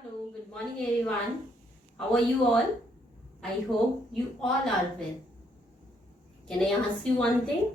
Hello, good morning everyone. How are you all? I hope you all are well. Can I ask you one thing?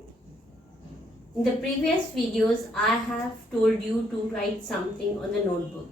In the previous videos, I have told you to write something on the notebook.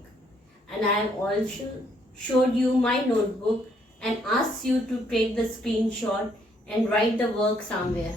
And I have also showed you my notebook and asked you to take the screenshot and write the work somewhere.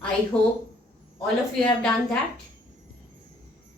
I hope all of you have done that.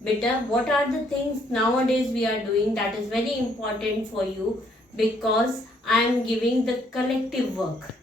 Beta, what are the things nowadays we are doing that is very important for you, because I am giving the collective work.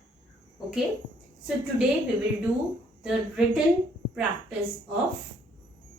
Okay, so today we will do the written practice of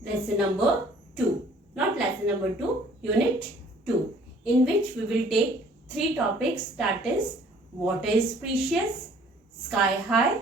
lesson number 2, not lesson number 2, unit 2, in which we will take 3 topics, that is water is precious, sky high,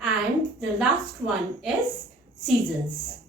and the last one is seasons.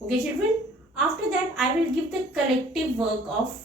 Okay children, after that I will give the collective work of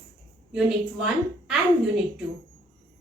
unit 1 and unit 2.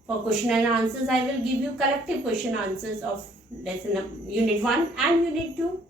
For question and answers, I will give you collective question answers of lesson unit 1 and unit 2.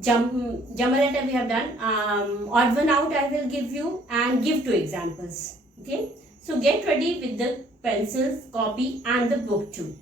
Jumble letter we have done. Odd one out I will give you and give 2 examples. Okay. So get ready with the pencils, copy and the book too.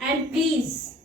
And please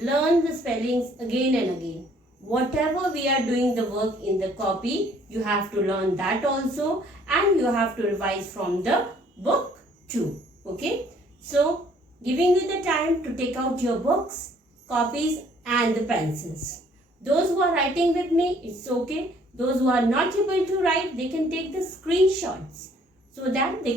learn the spellings again and again. Whatever we are doing the work in the copy, you have to learn that also, and you have to revise from the book too. Okay, so giving you the time to take out your books, copies and the pencils. Those who are writing with me, it's okay. Those who are not able to write, they can take the screenshots so that they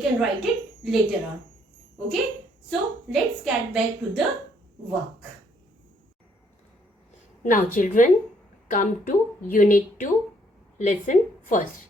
can write it later on. Okay, so let's get back to the work. Now children, come to unit 2, lesson first.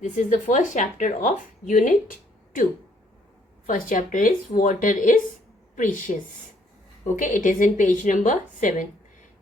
This is the first chapter of unit 2. First chapter is water is precious. Okay, it is in page number 7.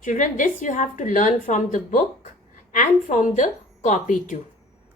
Children, this you have to learn from the book and from the copy too.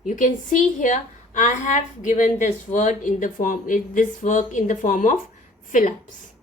You can see here I have given this word in the form, this work in the form of fill-ups.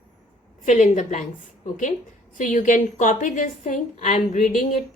Fill in the blanks. Okay, so you can copy this thing. I am reading it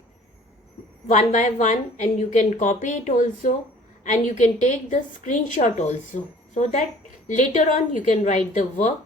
one by one, and you can copy it also, and you can take the screenshot also, so that later on you can write the work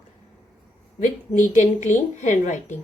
with neat and clean handwriting.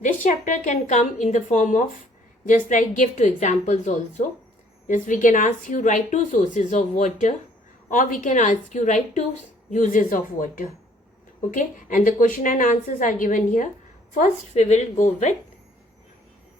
This chapter can come in the form of just like give 2 examples also. Just we can ask you write 2 sources of water, or we can ask you write 2 uses of water. Okay, and the question and answers are given here. First we will go with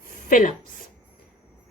fill-ups.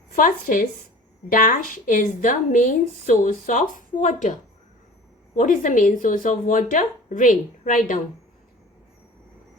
First is dash is the main source of water. What is the main source of water? Rain. Write down.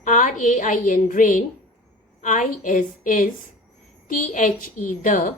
R-A-I-N, rain. I-S-S. T-H-E, the.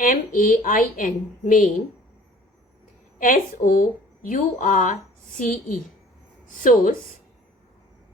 M-A-I-N, main. S-O-U-R-C-E, source.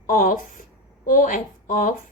Of, O-F, of.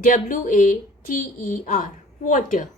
W-A-T-E-R, water.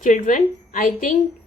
Children, I think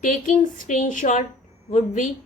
taking screenshot would be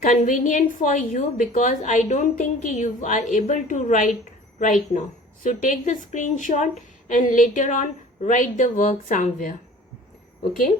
convenient for you, because I don't think you are able to write right now. So take the screenshot and later on write the work somewhere. Okay.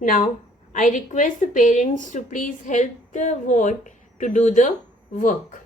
Now I request the parents to please help the ward to do the work.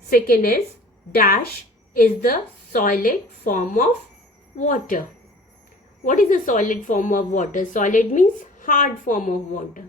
Second is dash is the solid form of water. What is the solid form of water? Solid means hard form of water.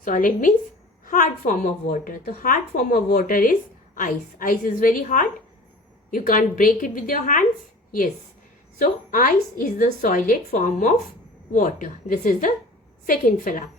Solid means hard form of water. The hard form of water is ice. Ice is very hard. You can't break it with your hands. Yes. So ice is the solid form of water. This is the second fill-up.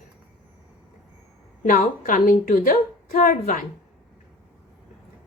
Now coming to the third one.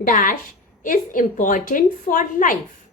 Dash is important for life.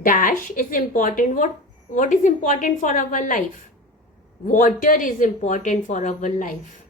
Dash is important. What is important for our life? Water is important for our life.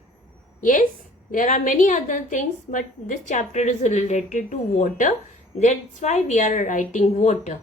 Yes, there are many other things, but this chapter is related to water. That's why we are writing water.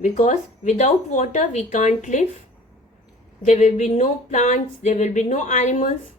Because without water we can't live. There will be no plants, there will be no animals,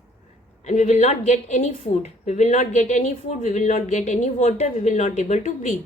and we will not get any food. We will not get any food, we will not get any water, we will not be able to breathe.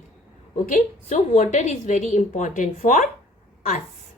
Okay, so water is very important for us.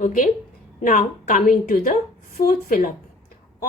Okay, now coming to the fourth fill-up.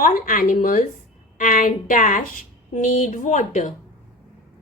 all animals and dash need water.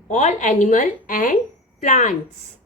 All animal and plants.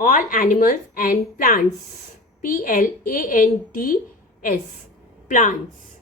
All animals and plants. Plants. Plants.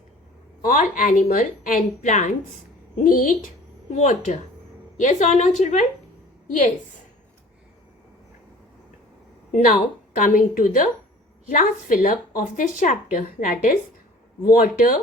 All animal and plants need water. Yes or no, children? Yes. Now coming to the last fill-up of this chapter, that is, water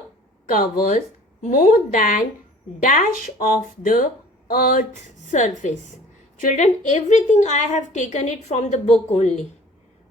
covers more than dash of the earth's surface. Children, everything I have taken it from the book only.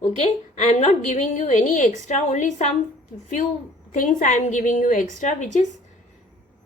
Okay, I am not giving you any extra, only some few things I am giving you extra, which is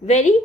very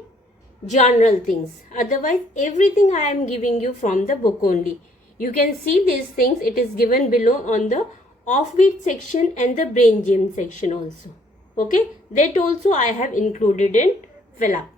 general things. Otherwise, everything I am giving you from the book only. You can see these things, it is given below on the offbeat section and the brain gym section also. Okay, that also I have included in fill up.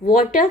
Water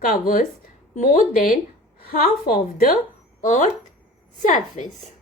covers more than half of the earth surface.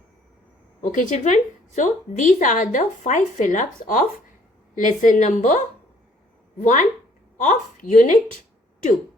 Okay, children, so these are the 5 fill-ups of lesson number 1 of unit 2.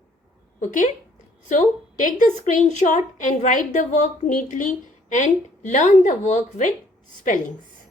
Okay, so take the screenshot and write the work neatly and learn the work with spellings.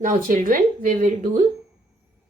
Now children, we will do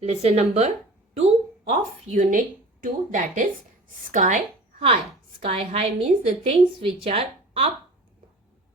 lesson number 2 of unit 2, that is sky high. Sky high means the things which are up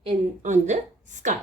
on the sky.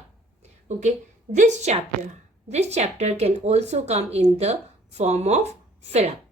Okay, this chapter can also come in the form of fill-up.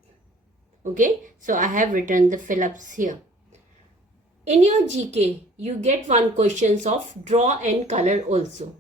Okay, so I have written the fill-ups here. In your GK, you get one questions of draw and color also.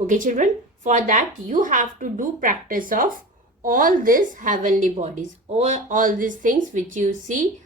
Okay, children, for that you have to do practice of all these heavenly bodies, all these things which you see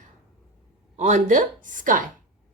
on the sky,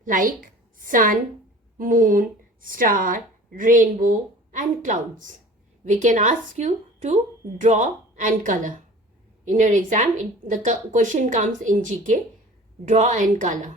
like sun, moon, star, rainbow and clouds. We can ask you to draw and color. In your exam, the question comes in GK, draw and color.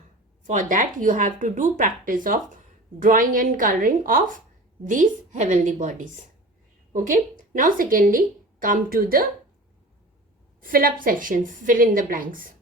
For that, you have to do practice of drawing and coloring of these heavenly bodies. Okay, now secondly, come to the fill up section, fill in the blanks.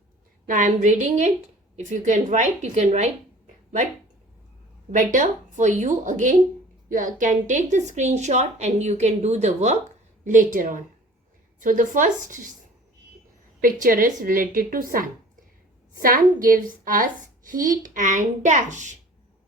Now I am reading it. If you can write, you can write, but better for you, again, you can take the screenshot and you can do the work later on. So the first picture is related to sun. Sun gives us heat and dash.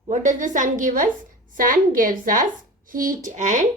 What does the sun give us? Sun gives us heat and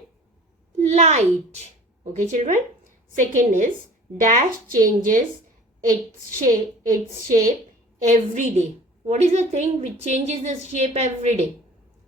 light. Okay, children. Second is dash changes its shape every day. What is the thing which changes its shape every day?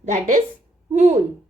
That is moon.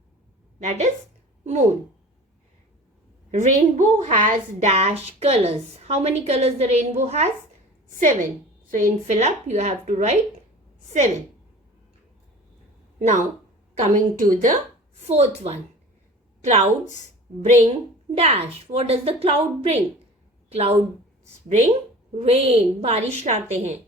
That is moon. Rainbow has dash colors. How many colors the rainbow has? 7. So in fill up you have to write 7. Now coming to the fourth one. Clouds bring dash. What does the cloud bring? Clouds bring rain. बारिश लाते हैं.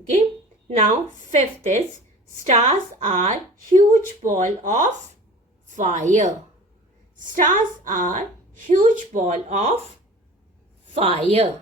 Okay. Now fifth is stars are huge ball of fire. Stars are huge ball of fire.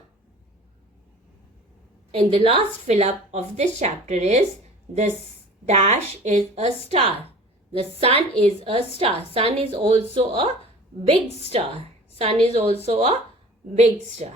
And the last fill up of this chapter is this dash is a star. The sun is a star. Sun is also a big star. Sun is also a big star.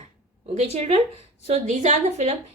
Okay, children. So these are the fill up.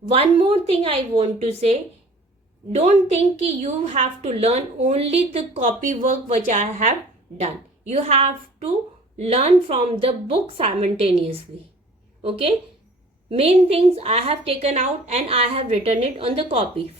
One more thing I want to say. Don't think you have to learn only the copy work which I have done. You have to learn from the book simultaneously. Okay. Main things I have taken out and I have written it on the copy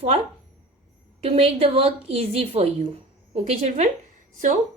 to make the work easy for you. Okay, children. So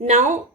now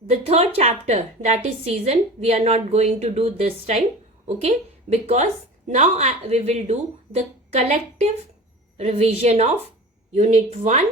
the third chapter, that is season, we are not going to do this time. Okay, because now we will do the collective revision of unit 1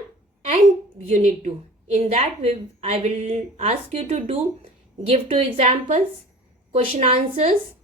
and unit 2. In that I will ask you to give 2 examples, question answers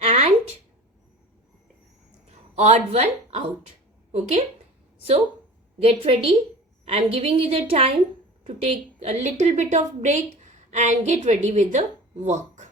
and odd one out. Okay, so get ready. I am giving you the time to take a little bit of break and get ready with the work.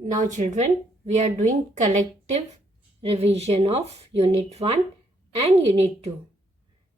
Now children, we are doing collective revision of Unit 1 and Unit 2.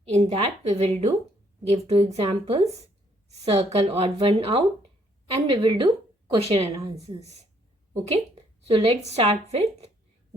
In that we will do give two examples, circle odd one out, and we will do question and answers. Okay, so let's start with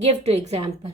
give two example.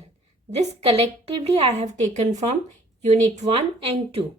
This collectively I have taken from Unit 1 and 2.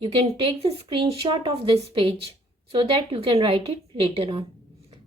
You can take the screenshot of this page so that you can write it later on.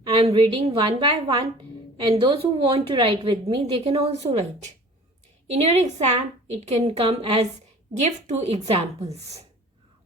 I am reading one by one, and those who want to write with me, they can also write. In your exam, it can come as give two examples.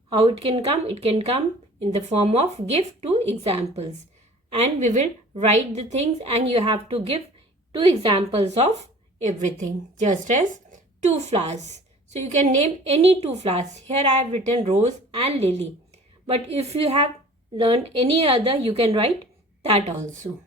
How it can come? It can come in the form of give two examples. And we will write the things and you have to give two examples of everything. Just as two flowers. So you can name any two flowers. Here I have written rose and lily. But if you have learned any other, you can write that also.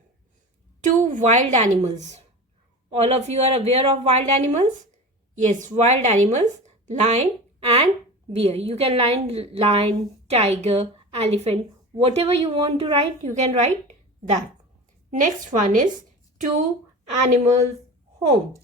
Two wild animals. All of you are aware of wild animals? Yes, wild animals, lion and bear. You can write lion, tiger, elephant, whatever you want to write, you can write that. Next one is two animals home.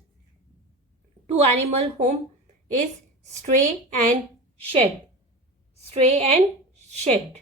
Two animal home is stray and shed. Stray and shed.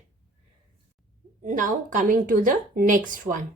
Now coming to the next one.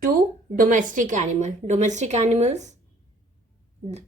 Two domestic animal. Domestic animals,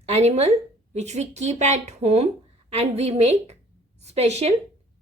animal which we keep at home and we make special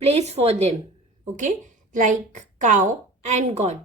place for them. Okay, like cow and goat.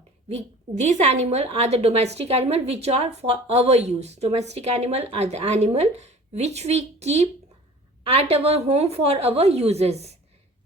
These animal are the domestic animal which are for our use. Domestic animal are the animal which we keep at our home for our uses.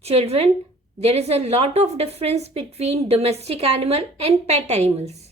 Children, there is a lot of difference between domestic animal and pet animals.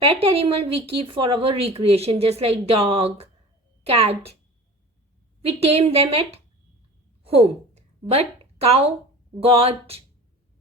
Pet animal we keep for our recreation, just like dog, cat. We tame them at home. But cow, goat,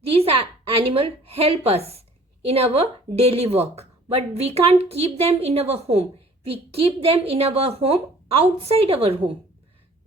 these animals help us in our daily work. But we can't keep them in our home. We keep them in our home outside our home.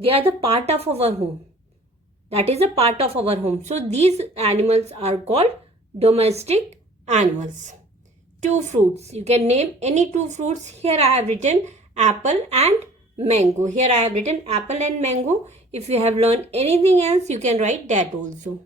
They are the part of our home. That is a part of our home. So these animals are called domestic animals. Two fruits. You can name any two fruits. Here I have written apple and mango. Here I have written apple and mango. If you have learned anything else, you can write that also.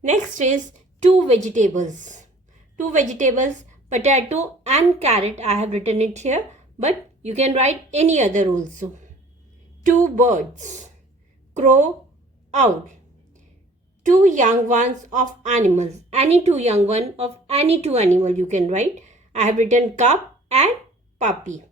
Next is two vegetables. Two vegetables, potato and carrot. I have written it here, but you can write any other also. Two birds. Crow, owl. Two young ones of animals. Any two young one of any two animal you can write. I have written cup and puppy.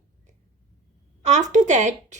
After that,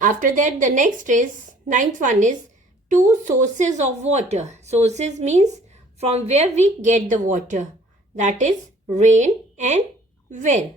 the next is, ninth one is two sources of water. Sources means from where we get the water. That is rain and well.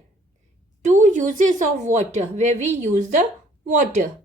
Two uses of water, where we use the water.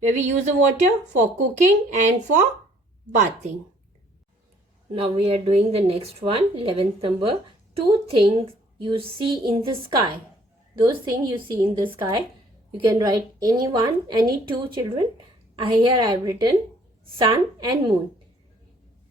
Where we use the water for cooking and for bathing. Now we are doing the next one, 11th number. Two things you see in the sky. Those things you see in the sky. You can write any one, any two children. Here I have written sun and moon.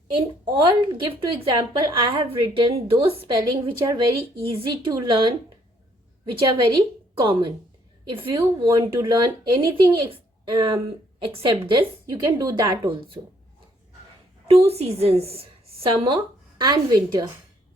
In all give two example, I have written those spelling which are very easy to learn, which are very common. If you want to learn anything except this, you can do that also. Two seasons, summer and winter.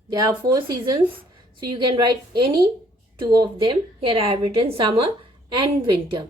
There are 4 seasons, so you can write any two of them. Here I have written summer and winter.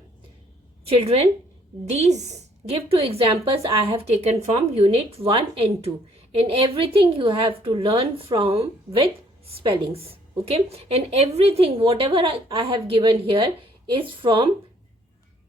Children, these give two examples I have taken from Unit 1 and 2. And everything you have to learn from with spellings. Okay, and everything whatever I have given here is from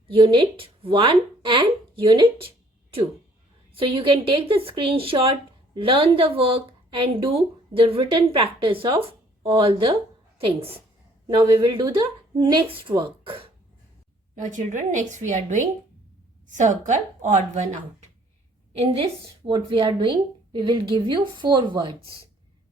Unit 1 and Unit 2. So you can take the screenshot, learn the work and do the written practice of all the things. Now we will do the next work. Now children, next we are doing circle odd one out. In this, what we are doing, we will give you 4 words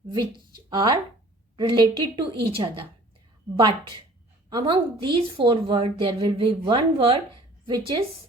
which are related to each other. But among these 4 words, there will be one word which is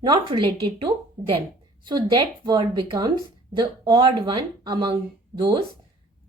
not related to them. So that word becomes the odd one among those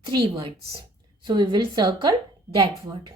3 words. So we will circle that word.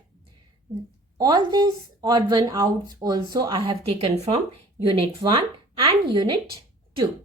All these odd one outs also I have taken from Unit 1 and Unit 2.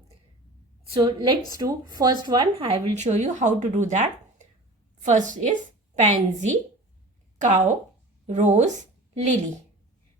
So let's do first one. I will show you how to do that. First is pansy, cow, rose, lily.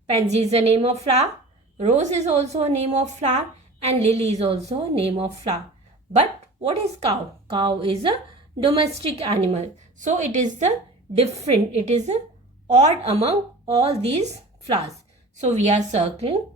Pansy is the name of flower. Rose is also a name of flower. And lily is also a name of flower. But what is cow? Cow is a domestic animal. So it is the different. It is the odd among all these flowers. So we are circling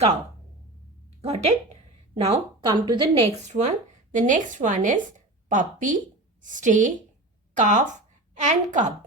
cow. Got it? Now come to the next one. The next one is puppy, stray, calf and cub.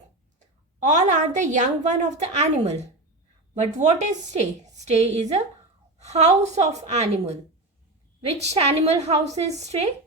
All are the young one of the animal. But what is stray? Stray is a house of animal. Which animal house is stray?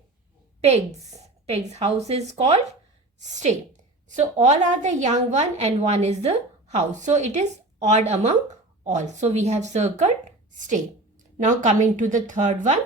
Pigs. Pig's house is called stray. So all are the young one and one is the house. So it is odd among all. So we have circled stray. Now coming to the third one.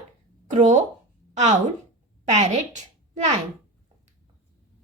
Crow, owl, parrot, lion.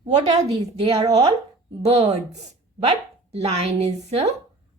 What are these? They are all birds. But lion is an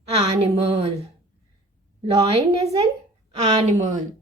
animal. Lion is an animal.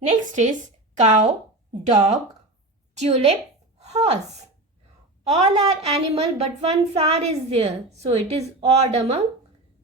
Next is cow, dog, tulip, horse. All are animal but one flower is there. So it is odd among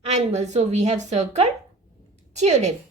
animals. So we have circled tulip.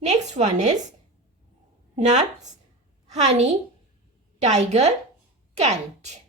Next one is nuts, honey, tiger, carrot.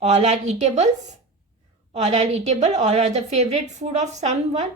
All are eatables. All are eatable. All are the favorite food of someone.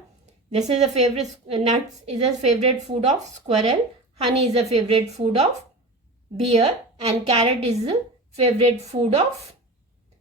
This is a favorite, nuts is a favorite food of squirrel. Honey is a favorite food of bear. And carrot is the favorite food of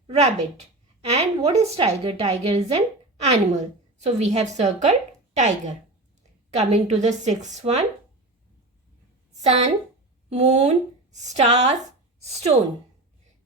rabbit. And what is tiger? Tiger is an animal. So we have circled tiger. Coming to the sixth one. Sun, moon, stars, stone.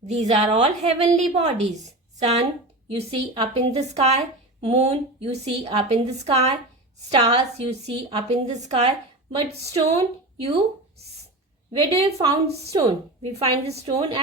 These are all heavenly bodies. Sun, you see up in the sky. Moon, you see up in the sky. Stars, you see up in the sky. But stone, where do you find stone? We find the stone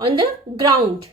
on the ground.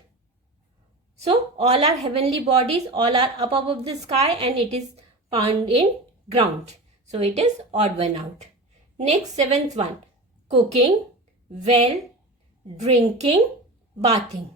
So all are heavenly bodies. All are up above the sky and it is found in ground. So it is odd one out. Next, seventh one. Cooking, well, drinking, bathing.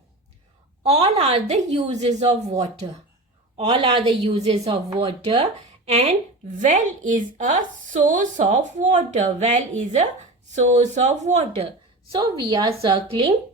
All are the uses of water. All are the uses of water and well is a source of water. Well is a source of water. So we are circling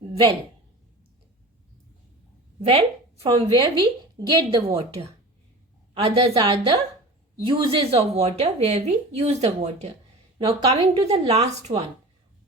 well. Well, from where we get the water. Others are the uses of water, where we use the water. Now coming to the last one.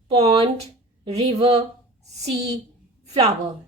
Pond, river, sea, flower.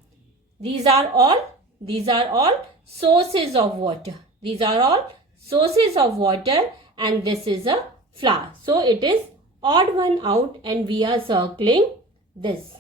These are all sources of water. These are all sources of water and this is a flower. So it is odd one out and we are circling this.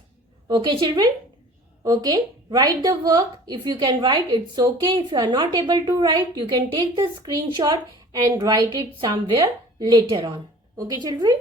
Okay children? Okay. Write the work. If you can write, it's okay. If you are not able to write, you can take the screenshot and write it somewhere later on. Okay children?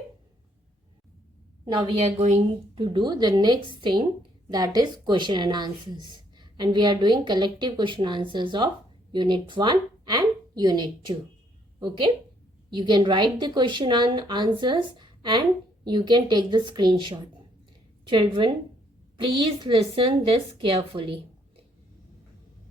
Now we are going to do the next thing, that is question and answers. And we are doing collective question answers of Unit 1 and Unit 2. Okay? You can write the question and answers and you can take the screenshot. Children, please listen this carefully.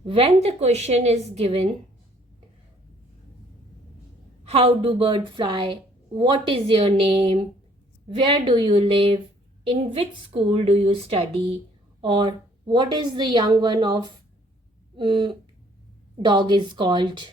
When the question is given, how do birds fly? What is your name? Where do you live? In which school do you study? Or what is the young one of dog is called?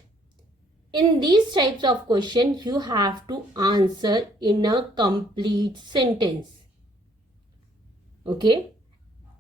In these types of questions, you have to answer in a complete sentence. Okay?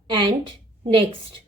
And next,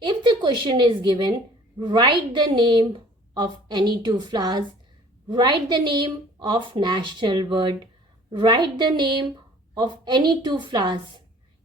if the question is given, write the name of any two flowers, write the name of national bird, write the name of any two flowers.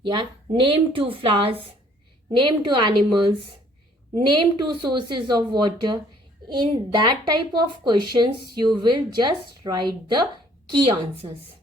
Yeah, name two flowers, name two animals, name two sources of water. In that type of questions, you will just write the key answers.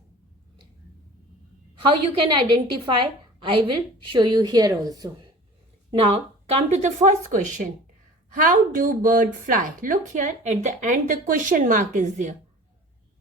How you can identify, I will show you here also. Now, come to the first question. How do birds fly? Look here at the end, the question mark is there.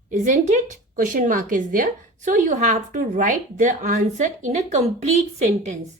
Isn't it? Question mark is there. So you have to write the answer in a complete sentence.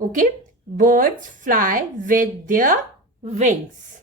Okay. Birds fly with their wings.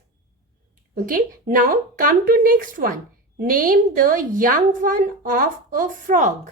Okay. Now come to next one. Name the young one of a frog.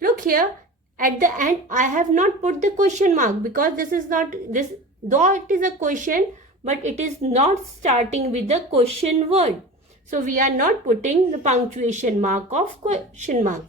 Look here at the end. I have not put the question mark because this is not this, though it is a question, but it is not starting with the question word. So we are not putting the punctuation mark of question mark.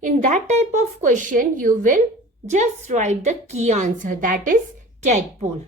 In that type of question, you will just write the key answer, that is tadpole.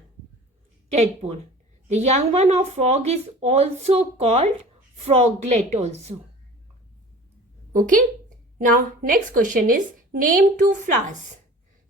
Tadpole. The young one of frog is also called froglet also. Okay. Now next question is name two flowers.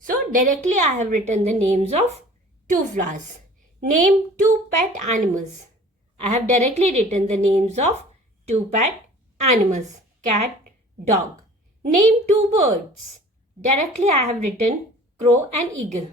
So directly I have written the names of two flowers. Name two pet animals. I have directly written the names of two pet animals, cat, dog. Name two birds. Directly I have written crow and eagle.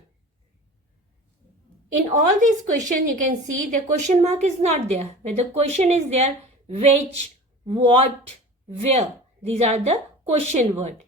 In all these questions you can see the question mark is not there. Where the question is there, which, what, where. These are the question word.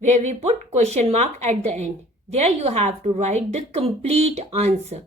Where we put question mark at the end. There you have to write the complete answer.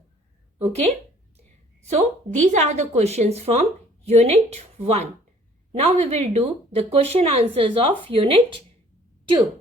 Okay. So these are the questions from Unit 1. Now we will do the question answers of Unit 2.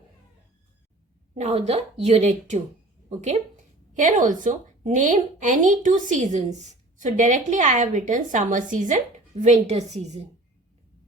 Now the Unit 2. Okay. Here also name any two seasons. So directly I have written summer season, winter season.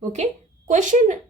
Okay.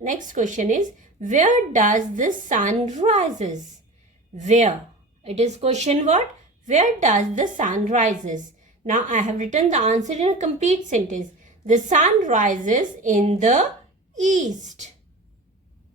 Next question is where does the sun rises? Where? It is question word. Where does the sun rises? Now I have written the answer in a complete sentence. The sun rises in the east.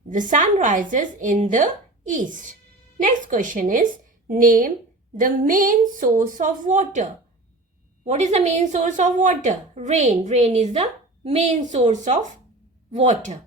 The sun rises in the east. Next question is name the main source of water. What is the main source of water? Rain. Rain is the main source of water.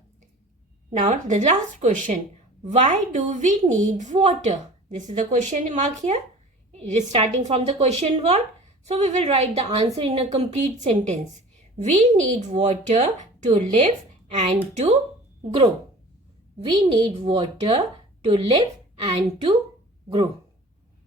Now the last question. Why do we need water? This is the question mark here. It is starting from the question word. So we will write the answer in a complete sentence. We need water to live and to grow. We need water to live and to grow.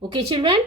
Okay children,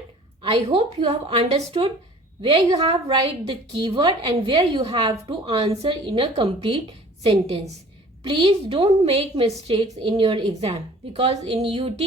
I hope you have understood where you have write the keyword and where you have to answer in a complete sentence. Please don't make mistakes in your exam because in UT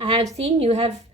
I have seen you have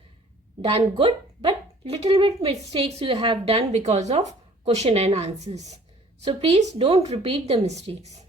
done good, but little bit mistakes you have done because of question and answers. So please don't repeat the mistakes.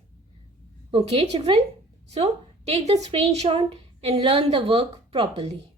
Okay children, so take the screenshot and learn the work properly.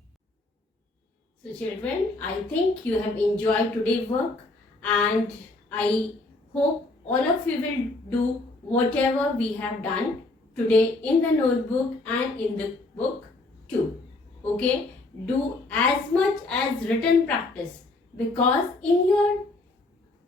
So children, I think you have enjoyed today's work and I hope all of you will do whatever we have done today in the notebook and in the book too. Okay, do as much as written practice because in your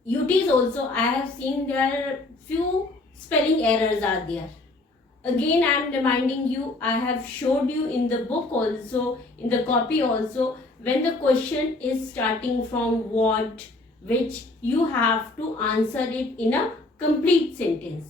UTs also I have seen there are few spelling errors are there. Again I am reminding you, I have showed you in the book also, in the copy also, when the question is starting from what, which, you have to answer it in a complete sentence.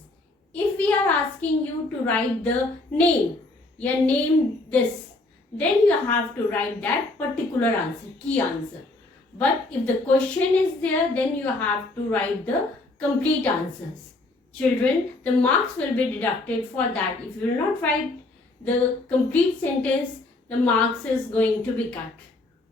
If we are asking you to write the name, your name this, then you have to write that particular answer, key answer. But if the question is there, then you have to write the complete answers. Children, the marks will be deducted for that. If you will not write the complete sentence, the marks is going to be cut.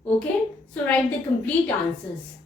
Okay, so write the complete answers.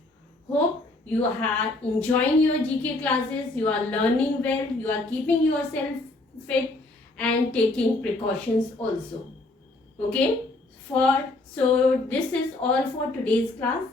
Hope you are enjoying your GK classes, you are learning well, you are keeping yourself fit and taking precautions also. Okay, so this is all for today's class.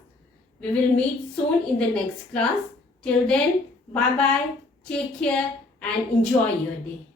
We will meet soon in the next class. Till then, bye bye, take care and enjoy your day.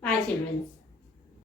Bye children.